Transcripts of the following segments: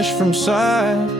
vanished from sight.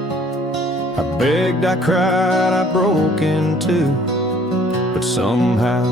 I begged, I cried, I broke in two, but somehow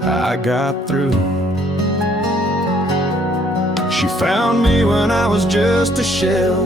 I got through. She found me when I was just a shell,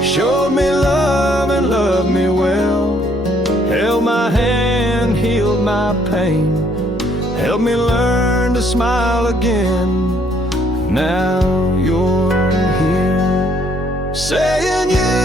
showed me love and loved me well, held my hand, healed my pain, helped me learn to smile again. Now you're here, saying you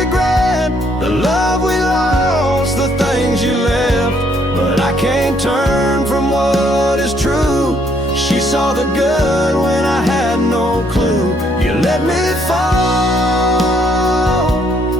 regret the love we lost, the things you left, but I can't turn from what is true. She saw the good when I had no clue. You let me fall,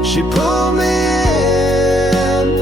she pulled me in.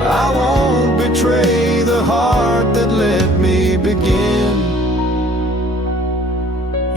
I won't betray the heart that let me begin.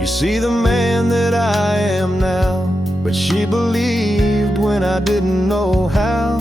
You see the man that I am now, but she believed when I didn't know how.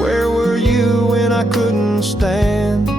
Where were you when I couldn't stand?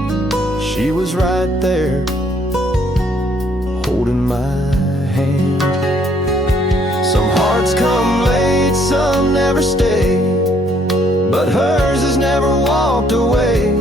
She was right there, holding my hand. Some hearts come late, some never stay, but hers has never walked away.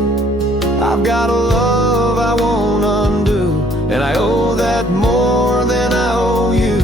I've got a love I won't undo, and I owe that more than I owe you.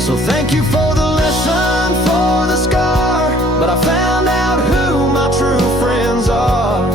So thank you for the lesson, for the scar, but I found out who my true friends are.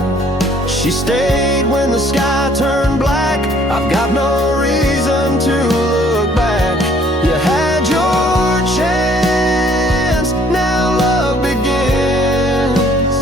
She stayed when the sky turned black. I've got no reason to look back. You had your chance, now love begins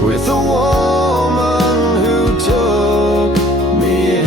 with a woman who took me in.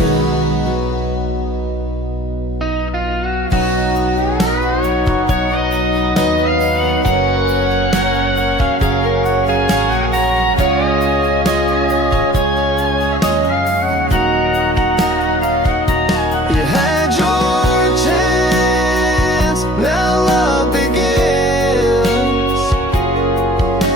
You had your chance, now love begins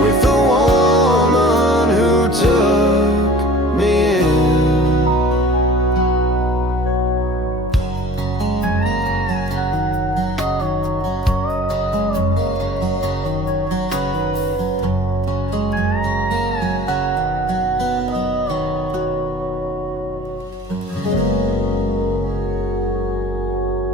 with a woman who took me in.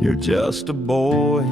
You're just a boy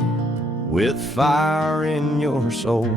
with fire in your soul,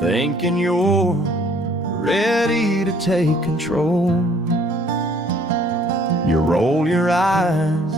thinking you're ready to take control. You roll your eyes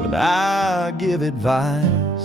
when I give advice,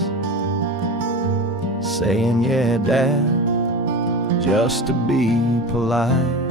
saying, yeah, Dad, just to be polite.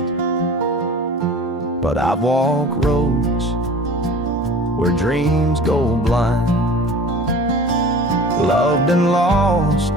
But I've walked roads where dreams go blind, loved and lost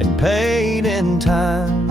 and paid in time.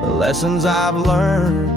The lessons I've learned,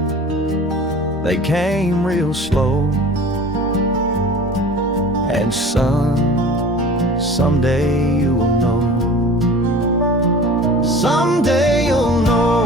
they came real slow. And son, someday you will know. Someday you'll know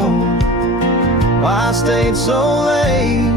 why I stayed so late,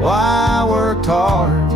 why I worked hard,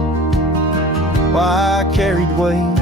why I carried weight,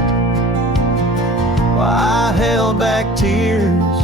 why I held back tears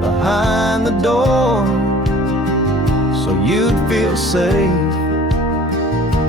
behind the door, so you'd feel safe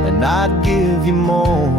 and I'd give you more.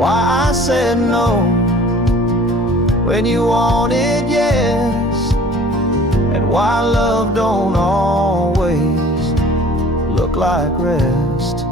Why I said no when you wanted yes, and why love don't always look like rest.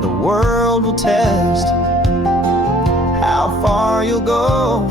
The world will test how far you'll go,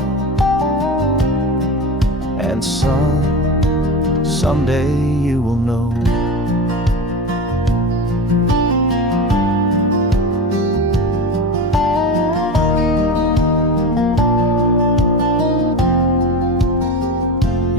and son, someday you will know.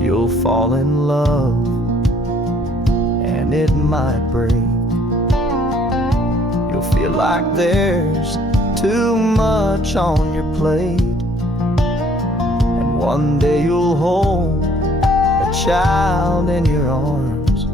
You'll fall in love and it might break. You'll feel like there's too much on your plate, and one day you'll hold a child in your arms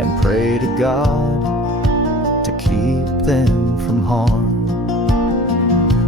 and pray to God to keep them from harm.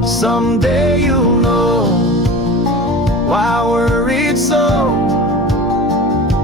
Someday you'll know why I worried so,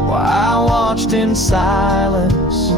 why I watched in silence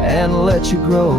and let you grow,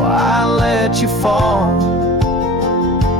why I let you fall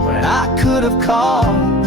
when I could have called,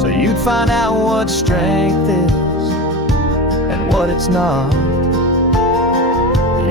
so you'd find out what strength is and what it's not.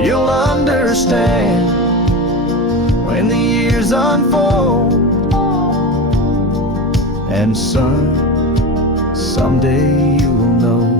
You'll understand when the years unfold. And son, someday you will know.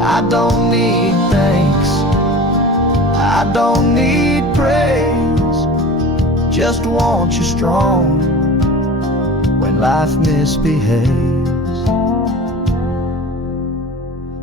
I don't need thanks, I don't need praise, just want you strong when life misbehaves.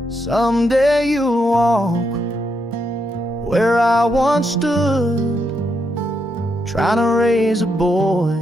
Someday you'll walk where I once stood, trying to raise a boy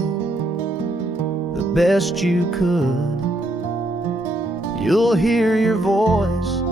the best you could. You'll hear your voice,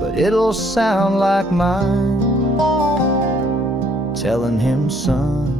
but it'll sound like mine, telling him, son,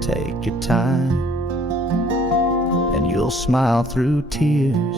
take your time. And you'll smile through tears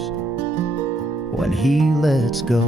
when he lets go,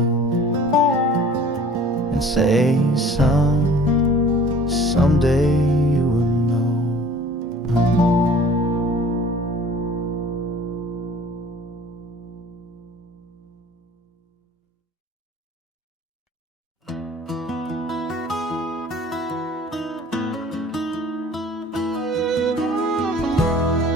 and say, son, someday you will know.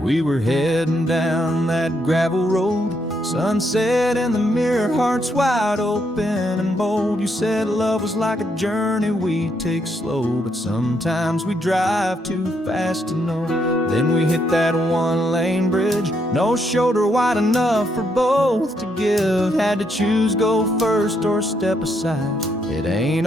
We were heading down that gravel road, sunset in the mirror, hearts wide open and bold. You said love was like a journey we take slow, but sometimes we drive too fast to know. Then we hit that one-lane bridge, no shoulder wide enough for both to give. Had to choose, go first or step aside. It ain't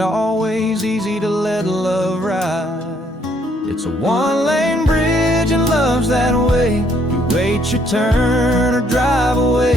always easy to let love ride. It's a one-lane bridge and love's that way. You wait your turn or drive away.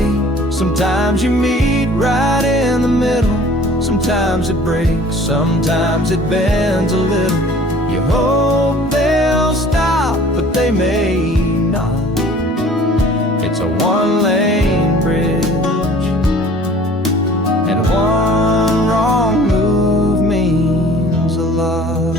Sometimes you meet right in the middle. Sometimes it breaks, sometimes it bends a little. You hope they'll stop, but they may not. It's a one-lane bridge, and one wrong move means a lot.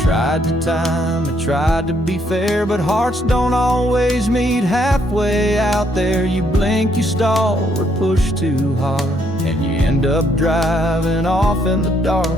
Tried to time, I tried to be fair, but hearts don't always meet halfway out there. You blink, you stall, or push too hard, and you end up driving off in the dark.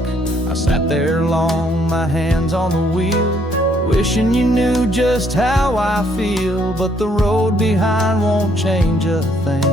I sat there long, my hands on the wheel, wishing you knew just how I feel. But the road behind won't change a thing,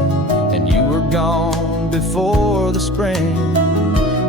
and you were gone before the spring.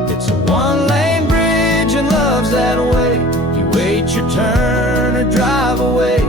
It's a one-lane bridge and love's that way. Wait your turn or drive away.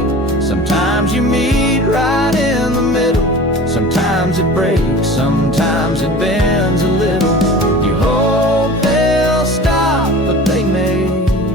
Sometimes you meet right in the middle. Sometimes it breaks, sometimes it bends a little. You hope they'll stop, but they may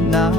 not.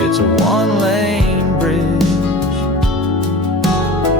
It's a one-lane bridge,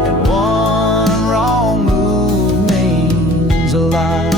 and one wrong move means a lot.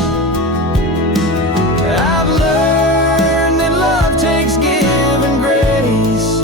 I've learned that love takes give and grace,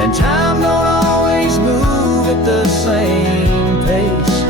and time don't always move at the same pace.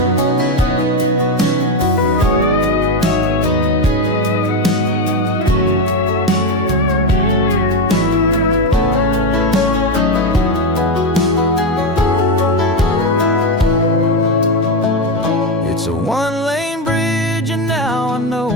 It's a one-lane bridge, and now I know.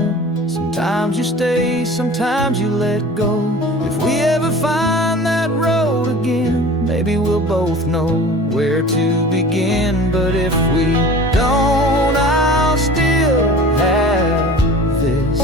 Sometimes you stay, sometimes you let go. If we ever find that road again, maybe we'll both know where to begin. But if we don't, I'll still have this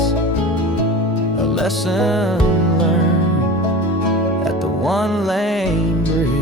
lesson learned at the one-lane bridge.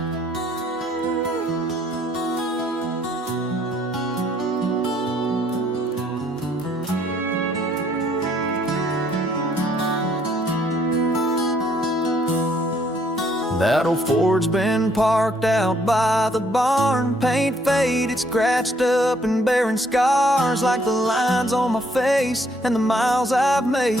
That old Ford's been parked out by the barn, paint faded, scratched up and bearing scars like the lines on my face and the miles I've made.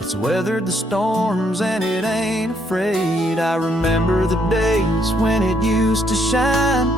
It's weathered the storms and it ain't afraid. I remember the days when it used to shine,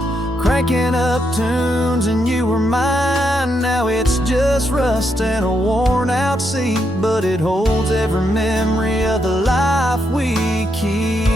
cranking up tunes and you were mine. Now it's just rust and a worn out seat, but it holds every memory of the life we keep.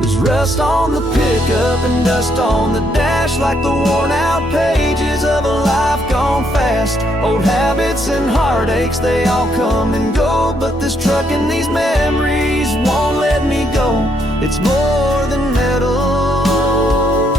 There's rust on the pickup and dust on the dash, like the worn out pages of a life gone fast. Old habits and heartaches, they all come and go, but this truck and these memories won't let me go. It's more than metal,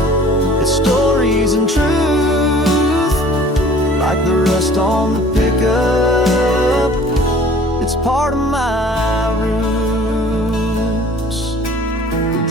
it's stories and truth, like the rust on the pickup. It's part of my roots.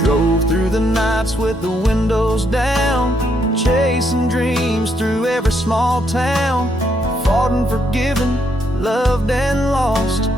Drove through the nights with the windows down, chasing dreams through every small town. Fought and forgiven, loved and lost,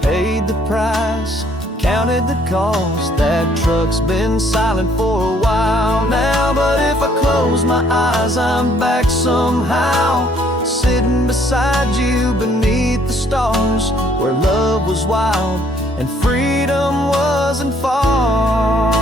paid the price, counted the cost. That truck's been silent for a while now, but if I close my eyes, I'm back somehow, sitting beside you beneath the stars, where love was wild and freedom wasn't far.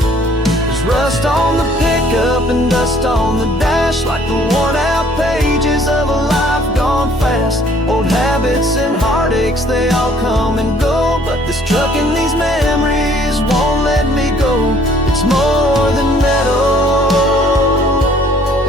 There's rust on the pickup and dust on the dash, like the worn out pages of a life gone fast. Old habits and heartaches, they all come and go, but this truck and these memories won't let me go. It's more than metal,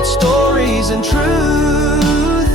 it's stories and truth,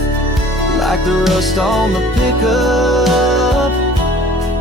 like the rust on the pickup.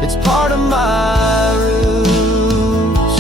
It's part of my roots.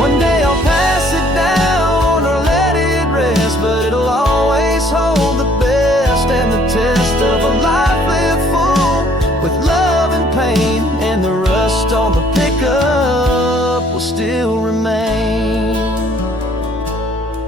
One day I'll pass it down or let it rest, but it'll always hold the best and the test of a life lived full with love and pain, and the rust on the pickup will still remain.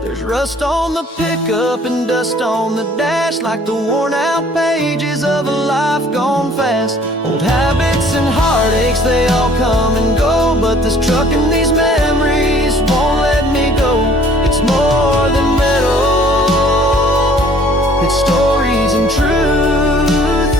There's rust on the pickup and dust on the dash, like the worn out pages of a life gone fast. Old habits and heartaches, they all come and go, but this truck and these memories won't let me go. It's more than metal, it's stories and truth,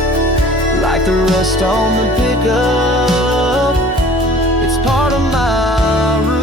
like the rust on the pickup. It's part of my roots.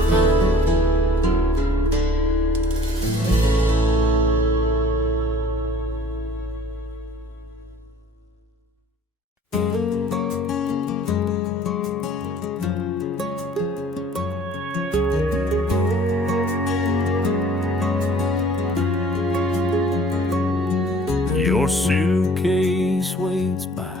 Your suitcase waits by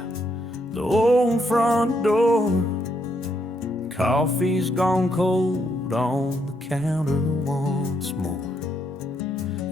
the old front door. Coffee's gone cold on the counter once more.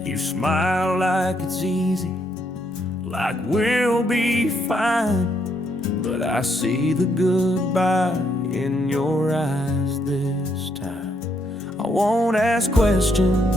You smile like it's easy, like we'll be fine, but I see the goodbye in your eyes this time. I won't ask questions,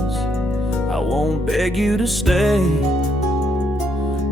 I won't beg you to stay,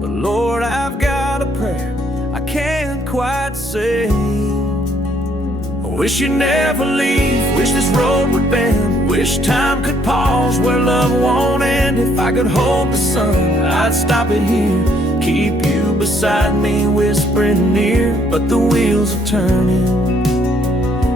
but Lord, I've got a prayer I can't quite say. I wish you'd never leave, wish this road would bend, wish time could pause where love won't end. If I could hold the sun, I'd stop it here, keep you beside me, whispering near. But the wheels are turning,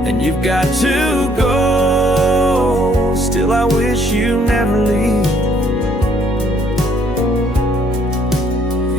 and you've got to go. Still, I wish you never leave,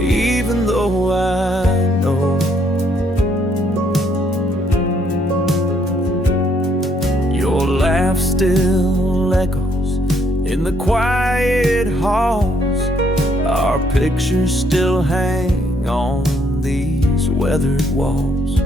even though I know still echoes in the quiet halls. Our pictures still hang on these weathered walls.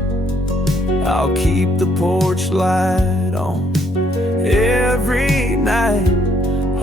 I'll keep the porch light on every night,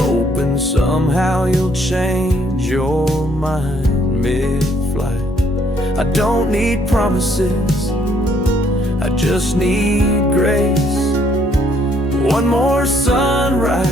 hoping somehow you'll change your mind mid-flight. I don't need promises, I just need grace. One more sunrise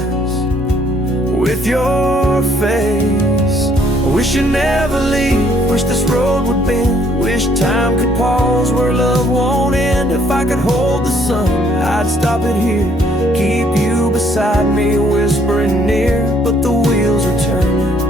with your face. I wish you'd never leave, wish this road would bend, wish time could pause where love won't end. If I could hold the sun, I'd stop it here, keep you beside me, whispering near. But the wheels are turning,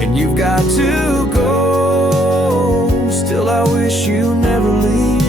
and you've got to go. Still I wish you never leave,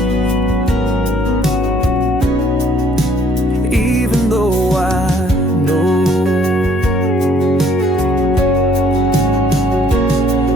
even though I know.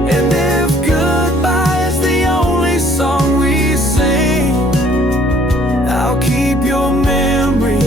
And if goodbye is the only song we sing, I'll keep your memory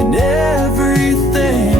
in everything.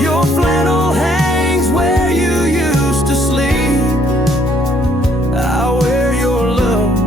Your flannel hangs where you used to sleep, I'll wear your love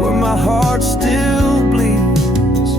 where my heart still bleeds.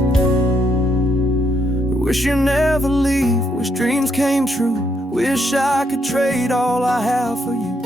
Wish you never leave, wish dreams came true, wish I could trade all I have for you.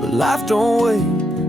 But life don't wait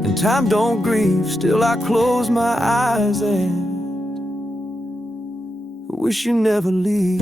and time don't grieve, still I close my eyes and wish you never leave.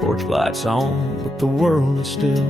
Porch lights on, but the world is still.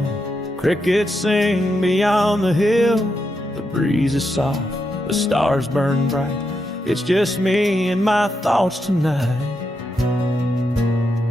Crickets sing beyond the hill. The breeze is soft, the stars burn bright. It's just me and my thoughts tonight.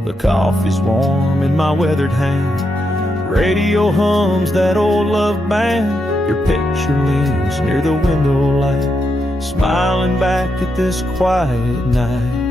The coffee's warm in my weathered hand. Radio hums that old love band. Your picture leans near the window light, smiling back at this quiet night.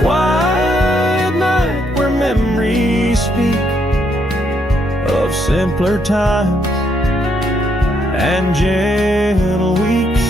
Quiet night where memories speak of simpler times and gentle weeks.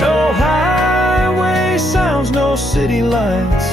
No highway sounds, no city lights,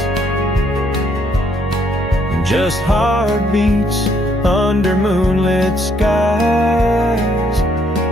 just heartbeats under moonlit skies.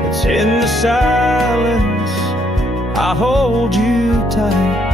It's in the silence I hold you tight,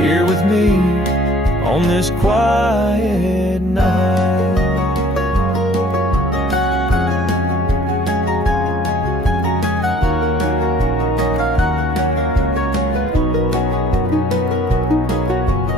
here with me on this quiet night.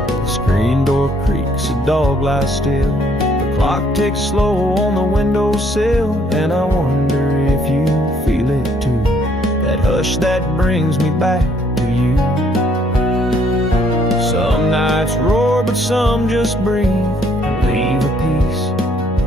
The screen door creaks, a dog lies still. The clock ticks slow on the windowsill, and I wonder if you feel it too. That hush that brings me back to you. Some nights roar, but some just breathe, leave a piece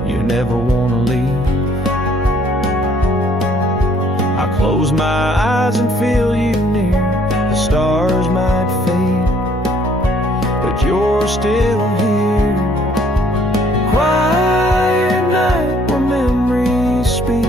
you never want to leave. I close my eyes and feel you near. The stars might fade, but you're still here. Quiet night where memories speak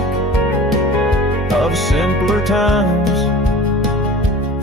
of simpler times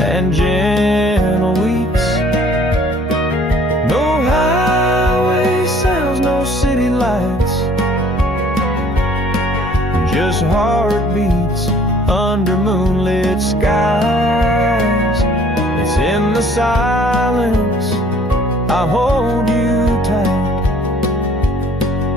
and gentle weeks. No highway sounds, no city lights, just heartbeats under moonlit skies. It's in the silence I hold you tight,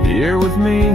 here with me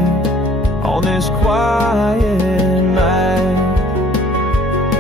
on this quiet night.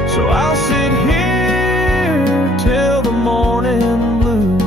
So I'll sit here till the morning blue,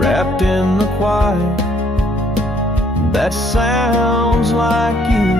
wrapped in the quiet that sounds like you.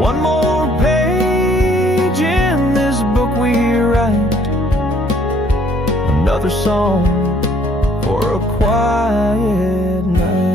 One more page another song for a quiet night.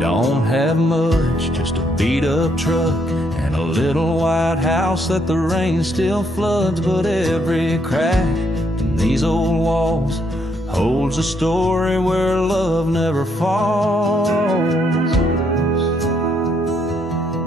Don't have much, just a beat-up truck and a little white house that the rain still floods. But every crack in these old walls holds a story where love never falls.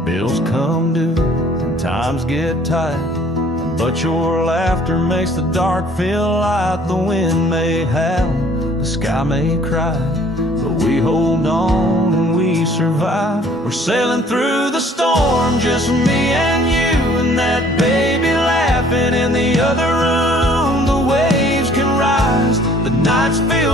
Bills come due and times get tight, but your laughter makes the dark feel light. The wind may howl, the sky may cry, but we hold on and we survive. We're sailing through the storm, just me and you and that baby laughing in the other room. The waves can rise, the nights feel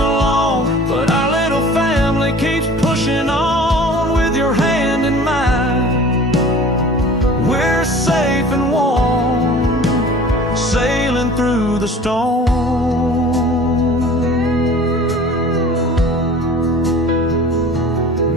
long, but our little family keeps pushing on. With your hand in mine, we're safe and warm, sailing through the storm.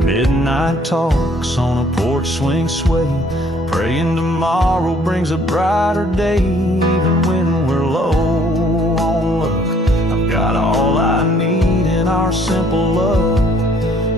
Midnight talks on a porch swing sway, praying tomorrow brings a brighter day. Even when we're low on luck, I've got all I need in our simple love.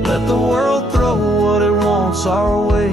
Let the world throw what it wants our way.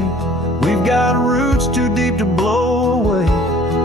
We've got roots too deep to blow away.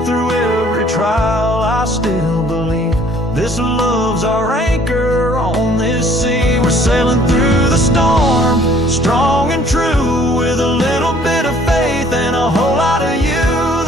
Through every trial I still believe this love's our anchor on this sea. We're sailing through the storm, strong and true, with a little bit of faith and a whole lot of you.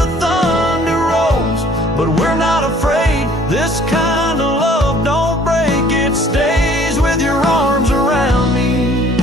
The thunder rolls, but we're not afraid. This kind of love don't break, it stays. With your arms around me,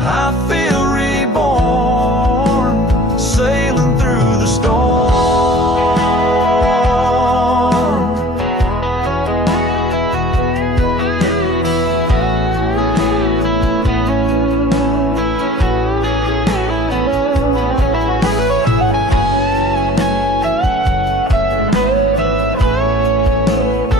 I feel reborn, sailing through the storm.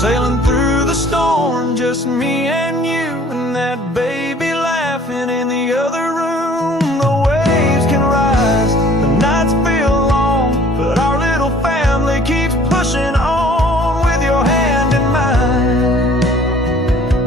Sailing through the storm, just me and you and that baby laughing in the other room. The waves can rise, the nights feel long, but our little family keeps pushing on. With your hand in mine,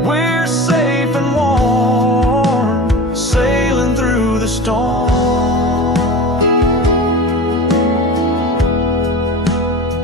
we're safe and warm, sailing through the storm.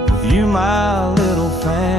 With you, my little family.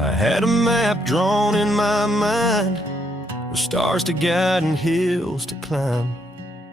I had a map drawn in my mind, with stars to guide and hills to climb.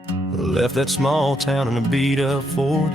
I left that small town in a beat-up Ford,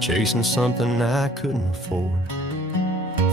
chasing something I couldn't afford.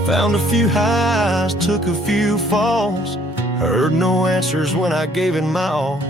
Found a few highs, took a few falls, heard no answers when I gave it my all.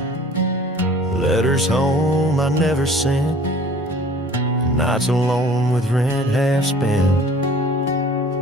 Letters home I never sent, nights alone with rent half spent.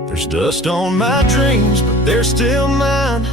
There's dust on my dreams, but they're still mine.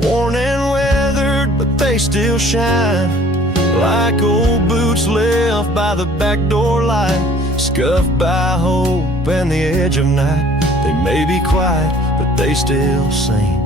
Worn and weathered, but they still shine. Like old boots left by the back door light, scuffed by hope and the edge of night. They may be quiet, but they still sing.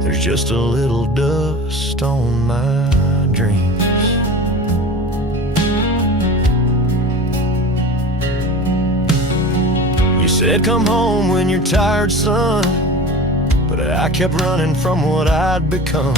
There's just a little dust on my dreams. You said come home when you're tired, son, but I kept running from what I'd become.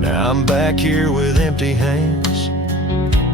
Now I'm back here with empty hands,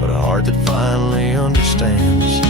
but a heart that finally understands.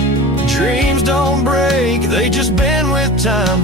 Dreams don't break, they just bend with time,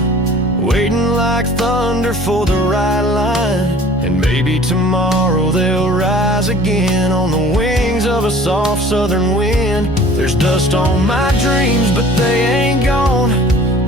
waiting like thunder for the right line. And maybe tomorrow they'll rise again on the wings of a soft southern wind. There's dust on my dreams, but they ain't gone.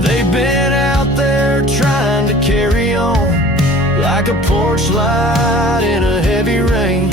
They've been out there trying to carry on, like a porch light in a heavy rain,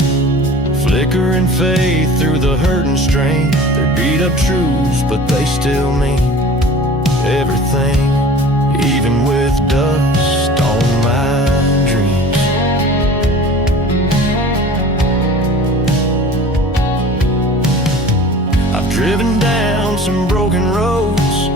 flickering faith through the hurt and strain. They're beat up truths, but they still mean everything, even with dust on my dreams. I've driven down some broken roads,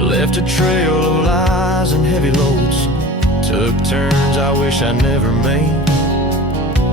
left a trail of lies and heavy loads, took turns I wish I never made,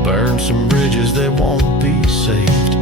burned some bridges that won't be saved.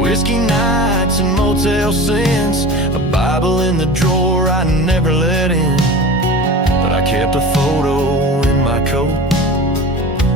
Whiskey nights and motel sins, a Bible in the drawer I never let in, but I kept a photo in my coat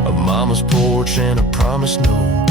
of Mama's porch and a promised note.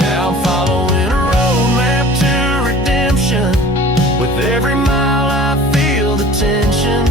Now I'm following a roadmap to redemption. With every mile I feel the tension.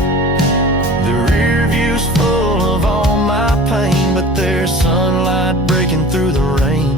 The rear view's full of all my pain, but there's sunlight breaking through the rain.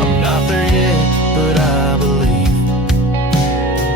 I'm not there yet, but I believe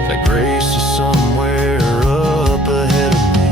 that grace is somewhere up ahead of me.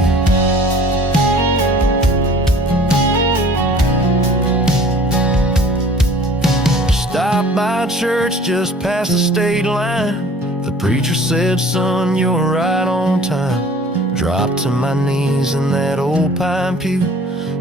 Stopped by church just past the state line. The preacher said, son, you're right on time. Dropped to my knees in that old pine pew,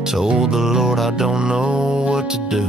told the Lord I don't know what to do,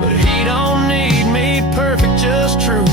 but He don't need me perfect, just true,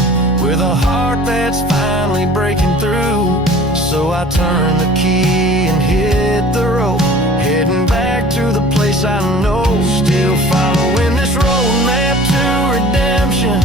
with a heart that's finally breaking through. So I turned the key and hit the road, heading back to the place I know. Still following this roadmap to redemption,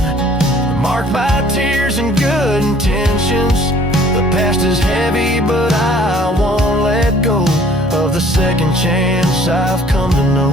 marked by tears and good intentions. The past is heavy, but I won't let go of the second chance I've come to know.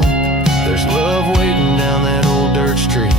There's love waiting down that old dirt street,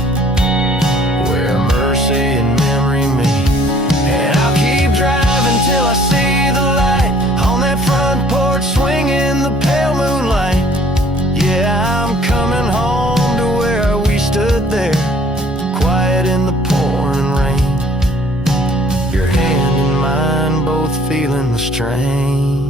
where mercy and memory meet. And I'll keep driving till I see the light on that front porch, swinging the pale moonlight. Yeah, I'm coming home to where we stood there, quiet in the pouring rain. Your hand in mine, both feeling the strain.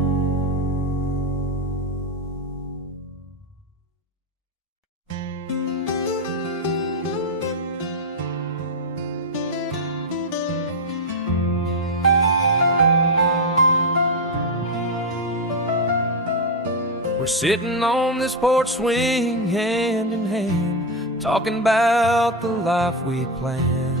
We're sitting on this porch swing, hand in hand, talking about the life we planned.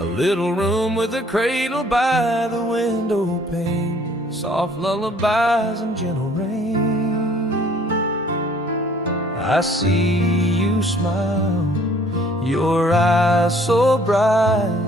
A little room with a cradle by the window pane, soft lullabies and gentle rain. I see you smile, your eyes so bright,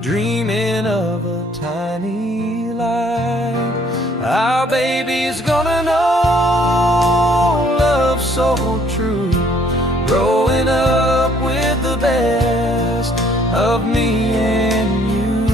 dreaming of a tiny light. Our baby's gonna know love so true, growing up with the best of me and you.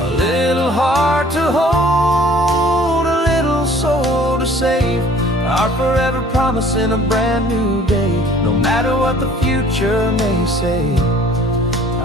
A little heart to hold, a little soul to save, our forever promise in a brand new day. No matter what the future may say,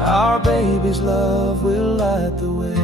our baby's love will light the way.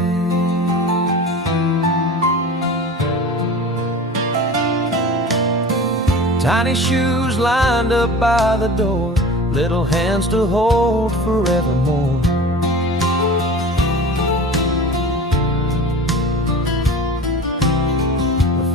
Tiny shoes lined up by the door, little hands to hold forevermore.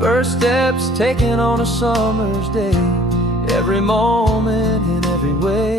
First steps taken on a summer's day, every moment in every way.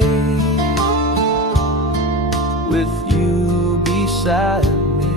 With you beside me,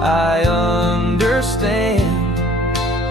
I understand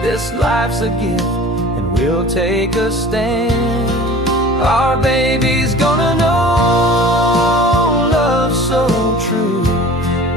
this life's a gift and we'll take a stand. Our baby's gonna know love so true,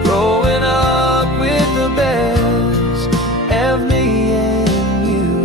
growing up with the best of me and you.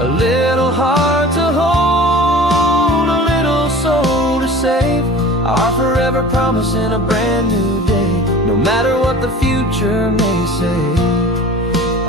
A little heart to hold, a little soul to save, our forever promise in a brand new day. No matter what the future may say,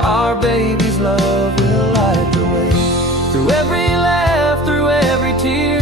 our baby's love will light the way. Through every laugh, through every tear,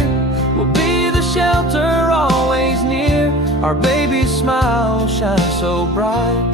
we'll be the shelter always near. Our baby's smile shines so bright,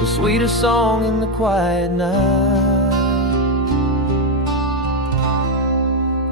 the sweetest song in the quiet night.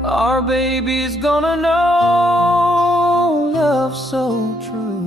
Our baby's gonna know love so true,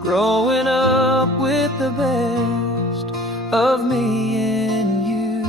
growing up with the best of me and you.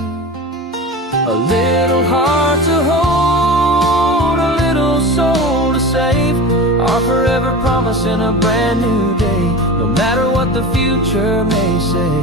A little heart to hold, a little soul to save, our forever promise in a brand new day. No matter what the future may say,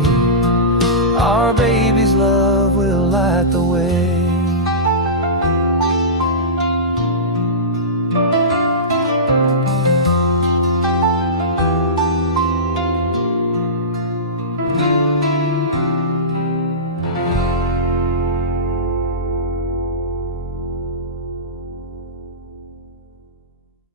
our baby's love will light the way.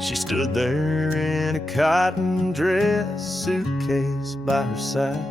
She stood there in a cotton dress, suitcase by her side,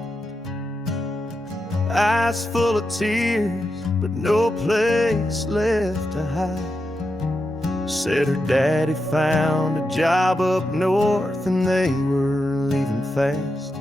eyes full of tears, but no place left to hide. Said her daddy found a job up north and they were leaving fast.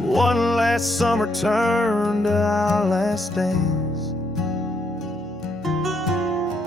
One last summer turned to our last dance.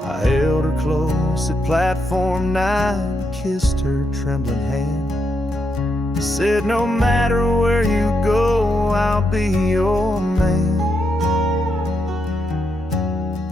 I held her close at platform 9, kissed her trembling hand, said no matter where you go, I'll be your man.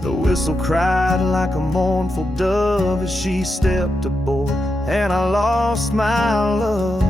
The whistle cried like a mournful dove as she stepped aboard, and I lost my love.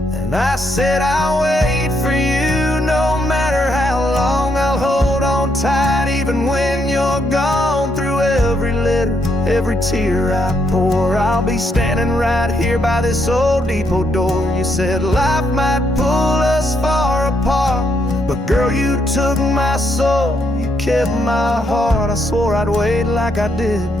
And I said I'll wait for you, no matter how long, I'll hold on tight even when you're gone. Through every letter, every tear I pour, I'll be standing right here by this old depot door. You said life might pull us far apart, but girl, you took my soul, you kept my heart. I swore I'd wait like I did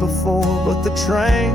before, but the train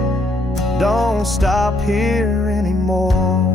don't stop here anymore.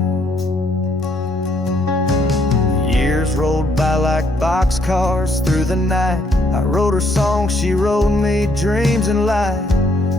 Years rolled by like boxcars through the night. I wrote her songs, she wrote me dreams and light.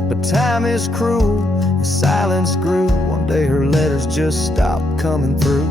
But time is cruel, and silence grew. One day her letters just stopped coming through.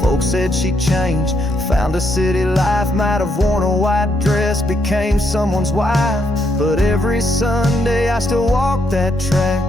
Folks said she changed, found a city life, might have worn a white dress, became someone's wife. But every Sunday I still walk that track,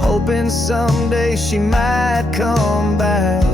hoping someday she might come back.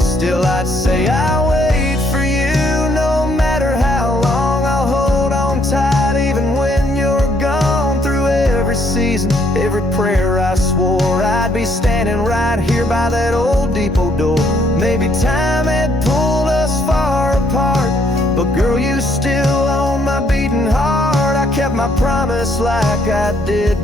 Still I'd say I'll wait for you, no matter how long, I'll hold on tight even when you're gone. Through every season, every prayer, I swore I'd be standing right here by that old depot door. Maybe time had pulled us far apart, but girl, you still own my beating heart. I kept my promise like I did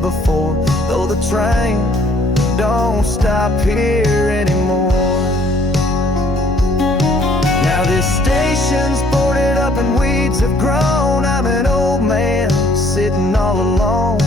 before, though the train don't stop here anymore. Now this station's boarded up and weeds have grown. I'm an old man sitting all alone,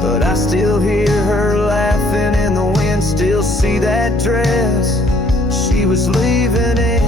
but I still hear her laughing in the wind, still see that dress she was leaving in.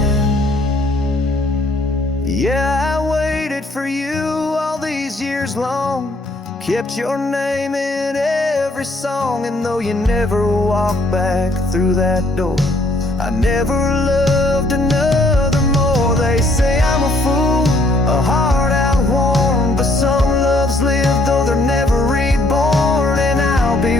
Yeah, I waited for you all these years long, kept your name in every song, and though you never walked back through that door, I never loved another more. They say I'm a fool, a heart outworn, but some loves lived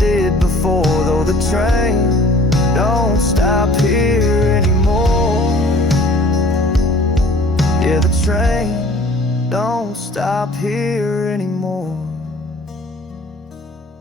did before. Though the train don't stop here anymore. Yeah, the train don't stop here anymore.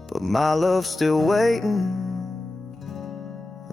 But my love's still waiting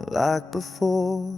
like before.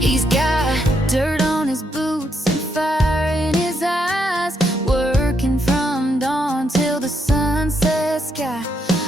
He's got dirt on his boots and fire in his eyes, working from dawn till the sunset sky.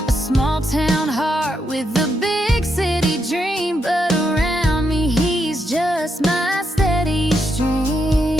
A small town heart with a big city dream, but around me he's just my steady stream.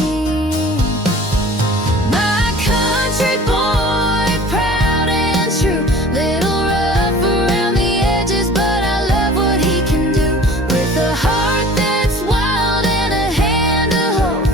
My country boy, proud and true, little rough around the edges, but I love what he can do. With a heart that's wild and a hand to hold,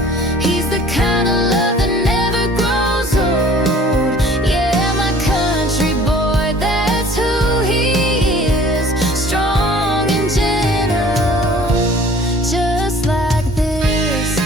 he's the kind of love that never grows old. Yeah, my country boy, that's who he is, strong and gentle, just like this.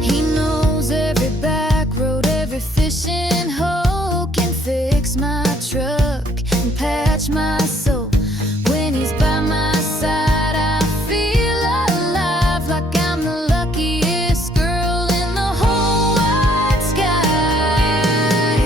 He knows every back road, every fishing hole, can fix my truck and patch my soul. When he's by my side, I feel alive, like I'm the luckiest girl in the whole wide sky.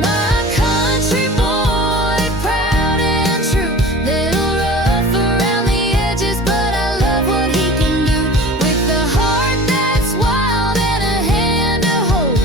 My country boy, proud and true, little rough around the edges, but I love what he can do. With a heart that's wild and a hand to hold,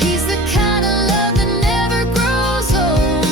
he's the kind of love that never grows old.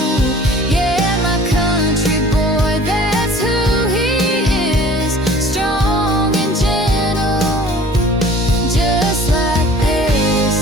Yeah, my country boy, that's who he is, strong and gentle, just like this.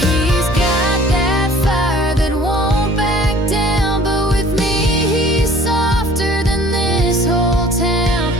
He's got that fire that won't back down, but with me he's softer than this whole town.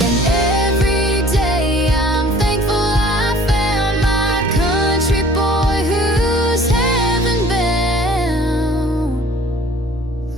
And every day I'm thankful I found my country boy who's heaven bound.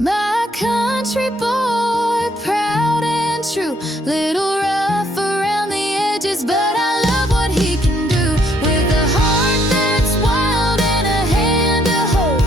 My country boy, proud and true, little rough around the edges, but I love what he can do. With a heart that's wild and a hand to hold,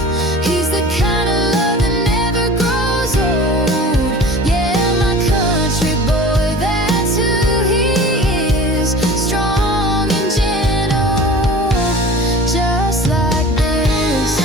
he's the kind of love that never grows old. Yeah, my country boy, that's who he is, strong and gentle, just like this.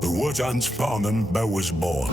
The woods unsponnen, Bo was born.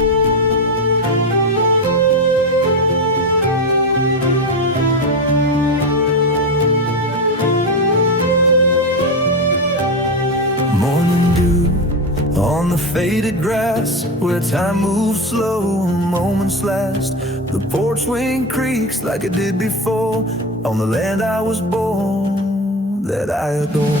Morning dew on the faded grass, where time moves slow, moments last. The porch swing creaks like it did before, on the land I was born, that I adore.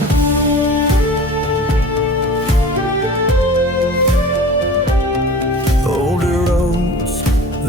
Older roads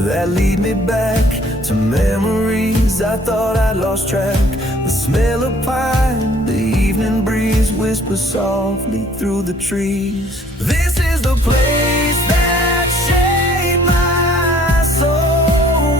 that lead me back to memories I thought I'd lost track. The smell of pine, the evening breeze whispers softly through the trees. This is the place that shaped my soul,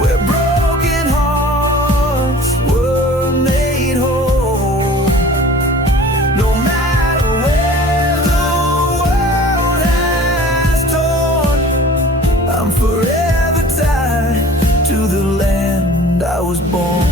where broken hearts were made whole. No matter where the world has torn, I'm forever tied to the land I was born.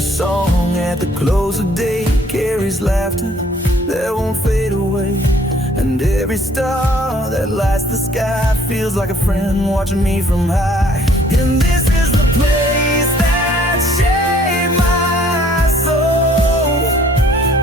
Song at the close of day carries laughter that won't fade away, and every star that lights the sky feels like a friend watching me from high. And this is the place that shaped my soul,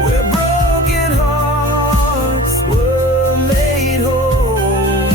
where broken hearts were made whole.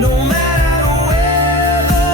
No matter where the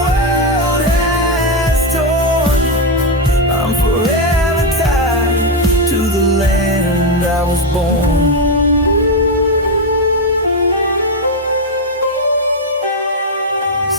world has torn, I'm forever tied to the land I was born.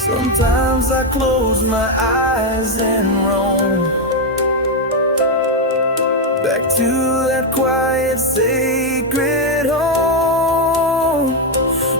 Sometimes I close my eyes and roam back to that quiet, sacred home,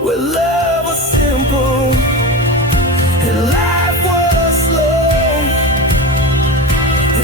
where love was simple and life was slow.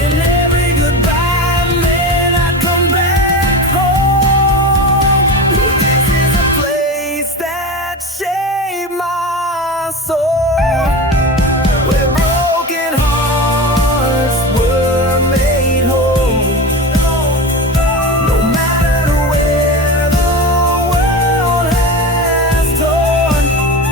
And every goodbye meant I'd come back home. This is a place that shaped my soul.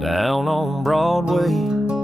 Down on Broadway,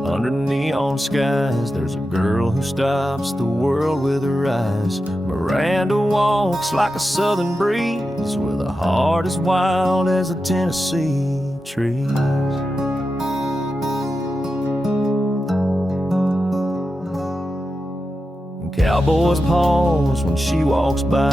under neon skies, there's a girl who stops the world with her eyes. Miranda walks like a southern breeze, with a heart as wild as the Tennessee trees. And cowboys pause when she walks by.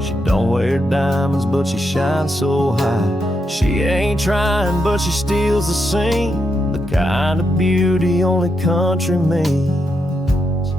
She don't wear diamonds, but she shines so high. She ain't trying, but she steals the scene, the kind of beauty only country means.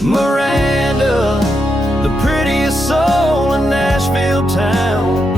Miranda, the prettiest soul in Nashville town,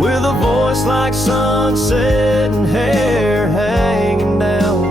with a voice like sunset and hair hanging down.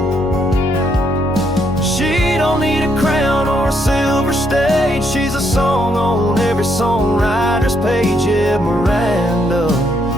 She don't need a crown or a silver stage, she's a song on every songwriter's page. Yeah, Miranda,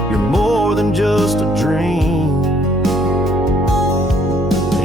you're more than just a dream.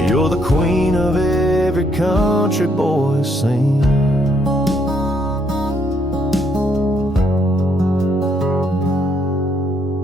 You're the queen of every country boy's scene.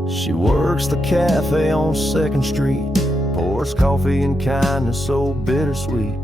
She works the cafe on 2nd Street, pours coffee and kindness so bittersweet.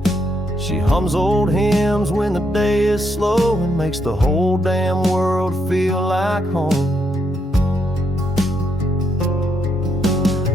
She hums old hymns when the day is slow and makes the whole damn world feel like home.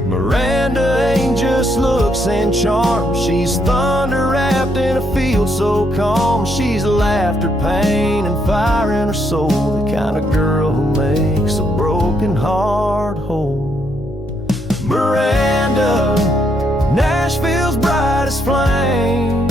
Miranda ain't just looks and charm, she's thunder wrapped in a field so calm. She's laughter, pain, and fire in her soul, the kind of girl who makes a broken heart whole. Miranda, Nashville's brightest flame.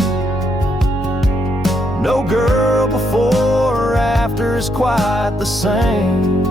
No girl before or after is quite the same.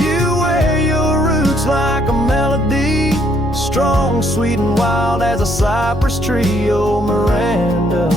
You wear your roots like a melody, strong, sweet, and wild as a cypress tree. Oh, Miranda,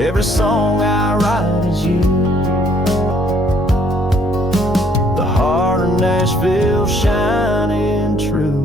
every song I write is you. The heart of Nashville shining true.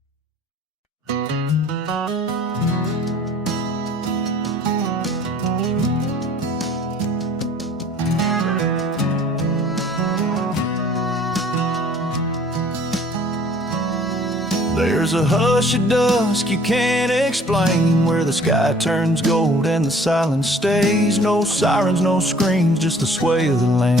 There's a hush at dusk you can't explain, where the sky turns gold and the silence stays. No sirens, no screams, just the sway of the land,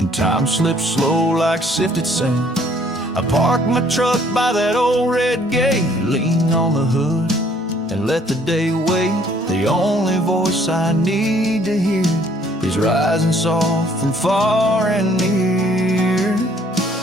and time slips slow like sifted sand. I park my truck by that old red gate, lean on the hood and let the day wait. The the only voice I need to hear is rising soft from far and near.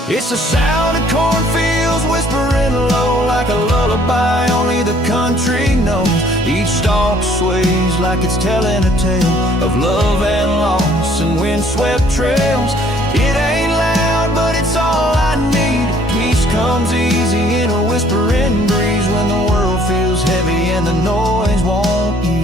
It's the sound of cornfields whispering low like a lullaby only the country knows. Each stalk sways like it's telling a tale of love and loss and windswept trails. It ain't loud, but it's all I need. Peace comes easy in a whispering breeze when the world feels heavy and the noise won't yield.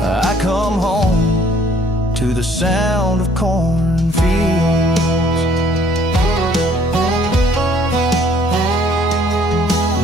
I come home to the sound of cornfields.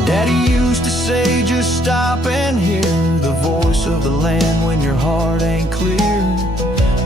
Daddy used to say, just stop and hear the voice of the land when your heart ain't clear.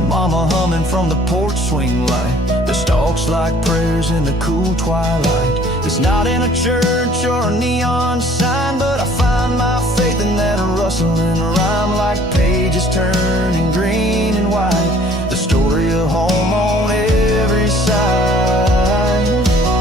Mama humming from the porch swing light, the stalks like prayers in the cool twilight. It's not in a church or a neon sign, but I find my faith in that rustling rhyme, like pages turning green and white, the story of home on every side.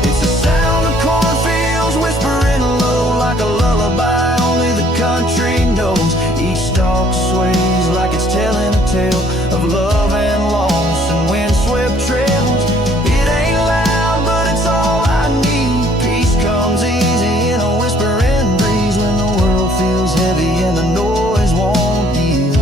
It's the sound of cornfields whispering low like a lullaby only the country knows. Each stalk sways like it's telling a tale of love and loss and windswept trails. It ain't loud, but it's all I need. Peace comes easy in a whispering breeze when the world feels heavy and the noise won't yield.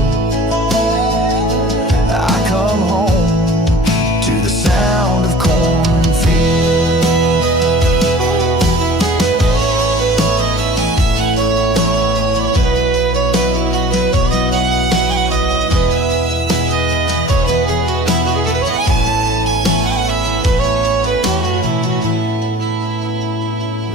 I come home to the sound of cornfields.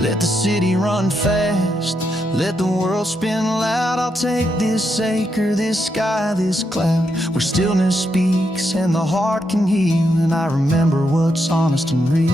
Let the city run fast, let the world spin loud. I'll take this acre, this sky, this cloud, where stillness speaks and the heart can heal, and I remember what's honest and real.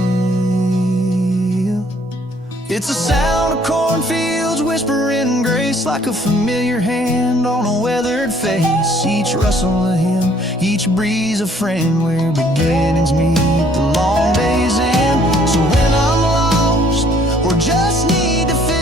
It's the sound of cornfields whispering grace like a familiar hand on a weathered face. Each rustle a hymn, each breeze a friend, where beginnings meet the long day's end. So when I'm lost or just need to feel,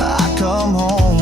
I come home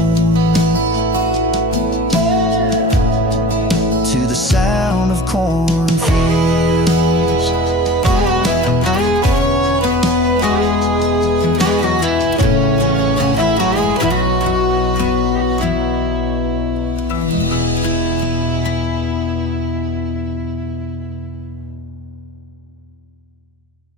to the sound of cornfields.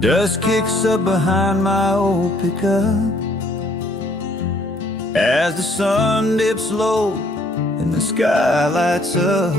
Dust kicks up behind my old pickup as the sun dips low and the sky lights up.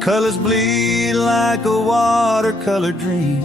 Colors bleed like a watercolor dream,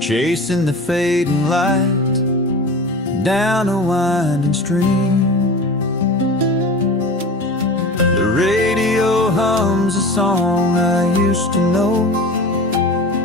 chasing the fading light down a winding stream. The radio hums a song I used to know,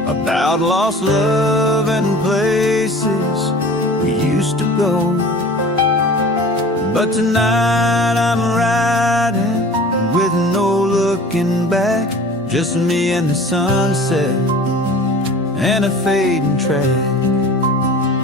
about lost love and places we used to go. But tonight I'm riding with no looking back, just me and the sunset and a fading track.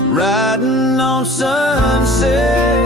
Riding on sunset,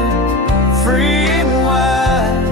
free and wide,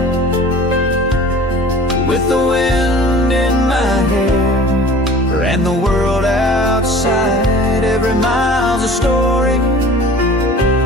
with the wind in my hair and the world outside. Every mile's a story,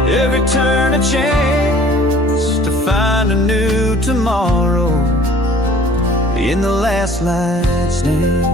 every turn a chance to find a new tomorrow in the last light's dance.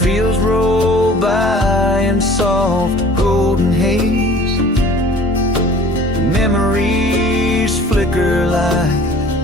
Fields roll by in soft golden haze, memories flicker like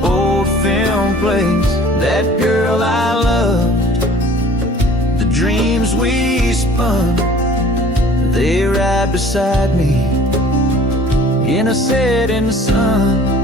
old film plays. That girl I loved, the dreams we spun, they ride beside me in a setting sun.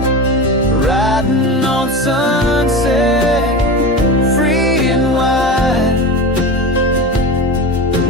Riding on on sunset, free and wide,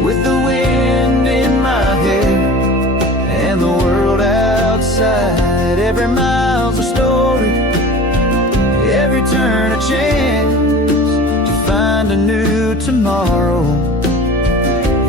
with the wind in my hair and the world outside. Every mile's a story, every turn a chance to find a new tomorrow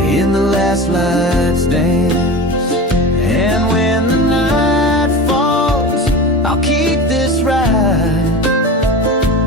in the last light's dance. And when the night falls, I'll keep this ride,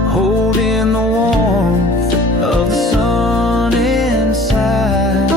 holding the warmth of the sun inside,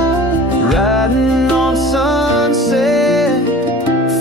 riding on sunset,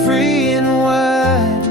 free and wide,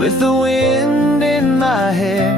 with the wind in my hair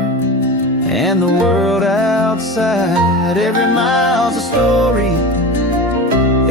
and the world outside. Every mile's a story,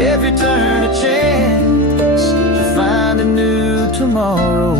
every turn a chance to find a new tomorrow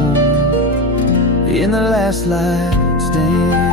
in the last light's dance.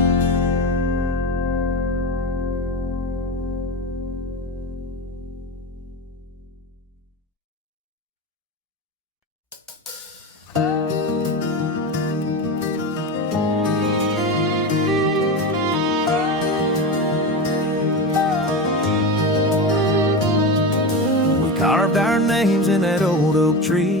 Carved our names in that old oak tree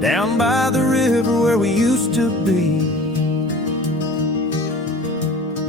down by the river where we used to be.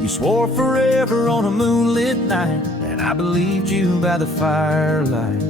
You swore forever on a moonlit night, and I believed you by the firelight.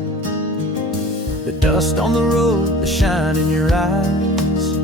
The dust on the road, the shine in your eyes,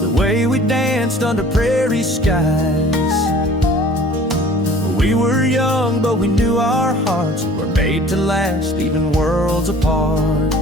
the way we danced under prairie skies. We were young, but we knew our hearts were made to last, even worlds apart.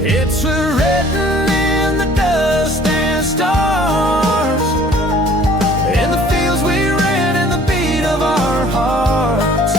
It's written in the dust and stars, in the fields we ran and the beat of our hearts.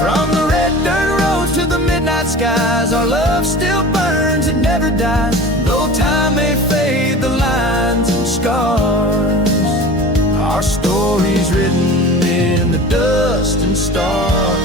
From the red dirt roads to the midnight skies, our love still burns, it never dies. Though time may fade the lines and scars, our story's written in the dust and stars.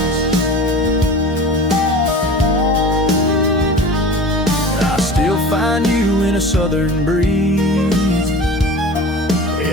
I still find you in a southern breeze,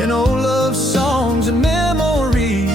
in old love songs and memories.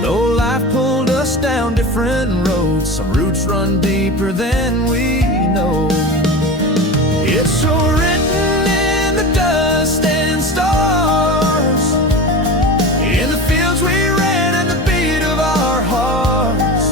Though life pulled us down different roads, some roots run deeper than we know. It's so written in the dust and stars, in the fields we ran and the beat of our hearts.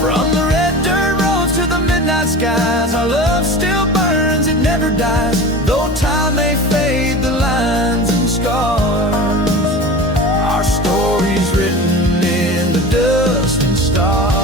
From the red dirt roads to the midnight skies, our love still burns, it never dies. Though time may fade the lines and scars, our story's written in the dust and stars.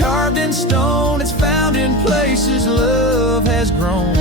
Carved in stone, it's found in places love has grown.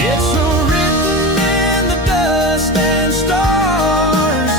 It's written in the dust and stars,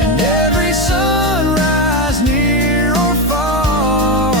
and every sunrise near or far.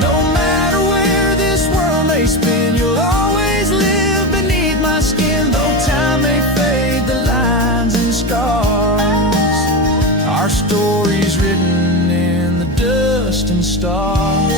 No matter where this world may spin, you'll always live beneath my skin. Though time may fade the lines and scars, our story's written in the dust and stars.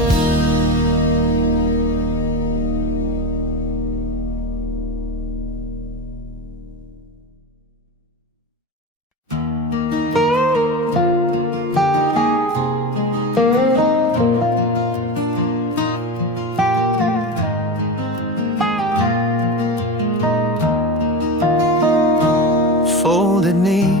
Folded knee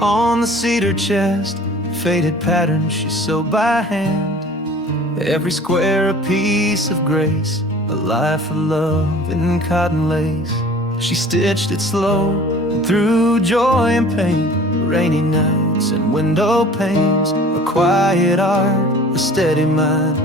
on the cedar chest, faded pattern she sewed by hand. Every square a piece of grace, a life of love in cotton lace. She stitched it slow through joy and pain, rainy nights and window panes, a quiet art, a steady mind,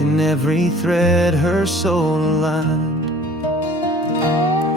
in every thread her soul aligned.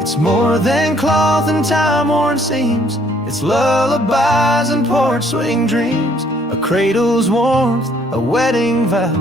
It's more than cloth and time-worn seams, it's lullabies and porch swing dreams, a cradle's warmth, a wedding vow,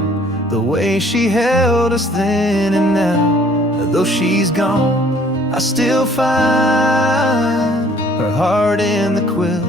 the way she held us then and now. Though she's gone, I still find her heart in the quilt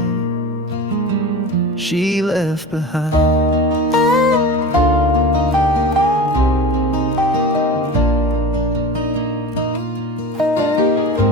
she left behind.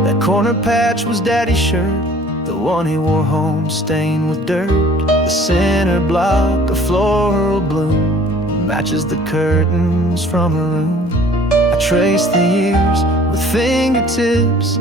That corner patch was Daddy's shirt, the one he wore home stained with dirt. The center block, a floral bloom, matches the curtains from her room. I trace the years with fingertips,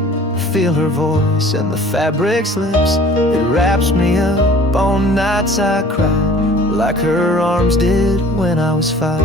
feel her voice and the fabric's lips. It wraps me up on nights I cried, like her arms did when I was 5.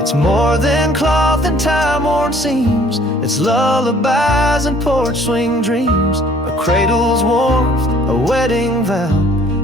It's more than cloth and time-worn seams, it's lullabies and porch swing dreams, a cradle's warmth, a wedding vow,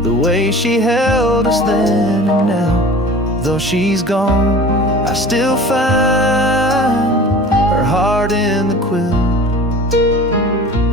the way she held us then and now. Though she's gone, I still find her heart in the quilt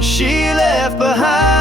she left behind.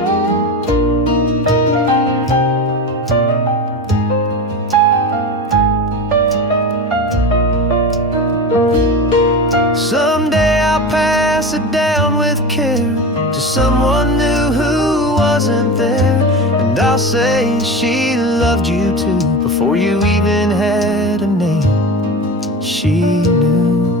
Someday I'll pass it down with care to someone new who wasn't there, and I'll say she loved you too before you even had a name. She knew.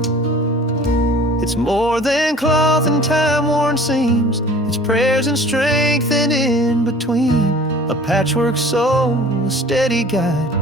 It's more than cloth and time-worn seams, it's prayers and strength and in between, a patchwork soul, a steady guide,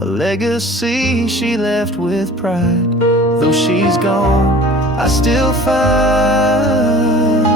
a legacy she left with pride. Though she's gone, I still find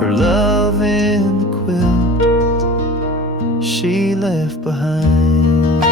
her love in the quilt she left behind.